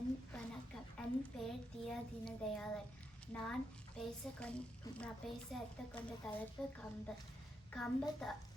வணக்கம். என் பெயர் தியா தீனதயாளன். நான் பேச எடுத்துக்கொண்ட தலைப்பு கம்பு. கம்பு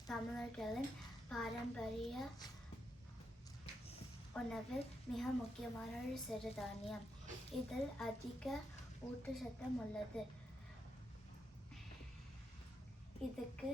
தமிழர்களின் பாரம்பரிய உணவில் மிக முக்கியமான ஒரு சிறுதானியம். இதில் அதிக ஊட்டச்சத்து உள்ளது. இதுக்கு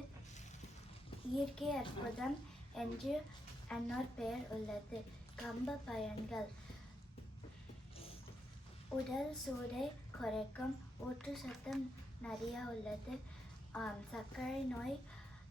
இயற்கை அற்புதம் என்று இன்னொரு பெயர் உள்ளது. கம்பு பயன்கள்: உடல் சூடை குறைக்கும், ஊட்டச்சத்து நிறைய உள்ளது, சர்க்கரை நோய்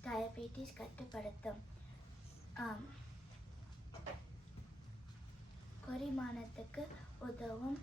டயபெட்டிஸ் கட்டுப்படுத்தும், செரிமானத்துக்கு உதவும்,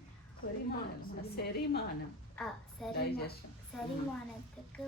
செரிமானத்துக்கு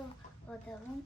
உதவும்,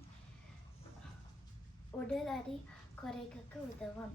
உடல் எடை குறைக்க உதவும்.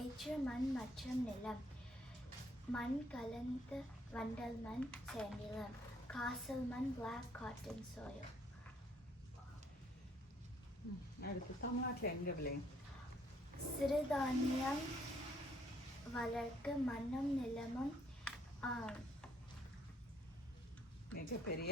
ஏற்ற மண் மற்றும் நிலம்: மண் கலந்த வண்டல் மண், செந்நிலம், காசல் மண், பிளாக் காட்டன் சாயில். அடுத்து தமிழ்நாட்டில் எங்கே விளையும்? சிறுதானியம் வளர்க்க மண்ணும் நிலமும் மிகப்பெரிய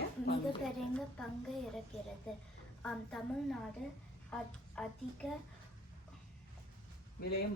பங்கு இருக்கிறது. தமிழ்நாடு அதிக விளைய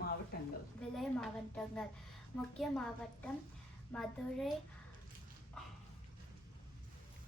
மாவட்டங்கள்: முக்கிய மாவட்டம் மதுரை,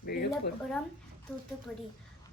விழுப்புரம், தூத்துக்குடி.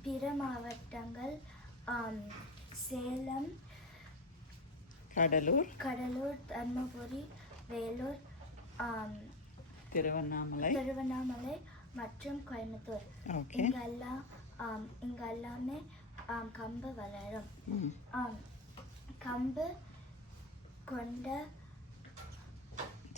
பிற மாவட்டங்கள் சேலம், கடலூர், தர்மபுரி, வேலூர், திருவண்ணாமலை மற்றும் கோயம்புத்தூர். இங்கெல்லாமே கம்பு வளரும். கம்பு கொண்ட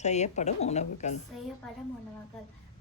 செய்யப்படும் உணவுகள்: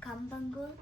கம்பங்கூழ்,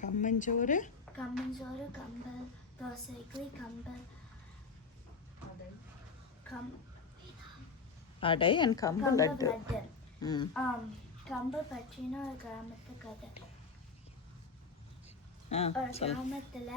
கம்மஞ்சோறு, கம்பு தோசைக்கு, அடை and கம்பு லட்டு. கம்பு பற்றின ஒரு கிராமத்து கதை. ஒரு கிராமத்துல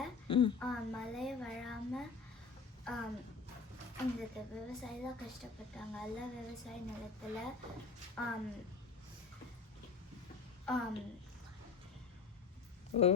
மழை வராம இந்த விவசாயிலாம் கஷ்டப்பட்டாங்க. எல்லா விவசாய நிலத்துல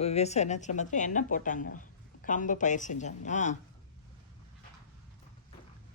விவசாய நிலத்துல மாத்திரம் என்ன போட்டாங்க? கம்பு பயிர் செஞ்சாங்களா?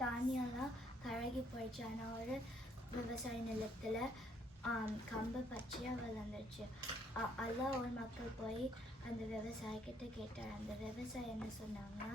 தானியம்லாம் கழகி போயிடுச்சு. ஆனால் ஒரு விவசாய நிலத்துல கம்பு பச்சையாக வளர்ந்துருச்சு. எல்லாம் ஊர் மக்கள் போய் அந்த விவசாயிக்கிட்ட கேட்டார். அந்த விவசாயி என்ன சொன்னாங்கன்னா,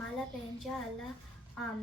மழை பெஞ்சா எல்லாம்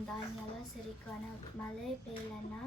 தானியெல்லாம் செரிக்கும். ஆனால் மழை பெய்யலைன்னா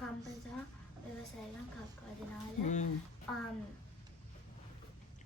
கம்பு தான் விவசாயம்லாம் காக்கும். அதனால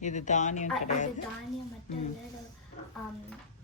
இது தானியம் கிடையாது. தானியம் மட்டும் இல்லை,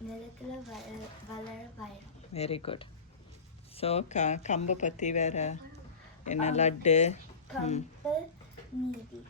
நிலத்துல வளர பயிரும். Very good. ஸோ கம்பு பற்றி வேற என்ன? லட்டு, கம்பு நீதி.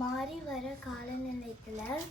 மாறி வர காலநிலையத்தில்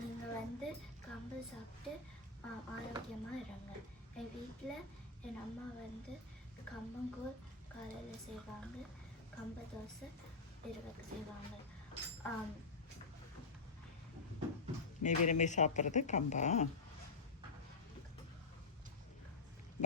நீங்கள் கம்பு சாப்பிட்டு ஆரோக்கியமாக இருங்க. என் வீட்டில் என் அம்மா கம்பங்கூழ் காலையில் செய்வாங்க, கம்பு தோசை இரவுக்கு செய்வாங்க. நீ விரும்பி சாப்பிட்றது கம்பா?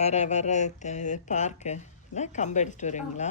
வர பார்க்கில் கம்பு எடுத்துகிட்டு வரீங்களா?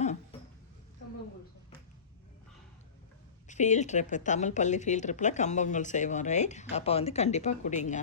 ஃபீல்ட் ட்ரிப்பு, தமிழ் பள்ளி ஃபீல்ட் ட்ரிப்பில் கம்பங்கூழ் செய்வோம், ரைட்? அப்போ கண்டிப்பாக குடிங்க.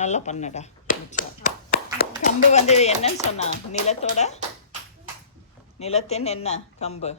நல்லா பண்ணடா. கம்பு என்னன்னு சொன்னா? நிலத்தின் என்ன? கம்பு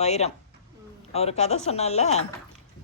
வைரம். அவர் கதை சொன்னால,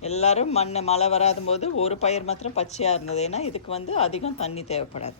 எல்லாரும் மழை வராத போது ஒரு பயிர் மாத்திரம் பச்சையாக இருந்தது. ஏன்னா இதுக்கு அதிகம் தண்ணி தேவைப்படாது.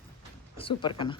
சூப்பர் கண்ணா.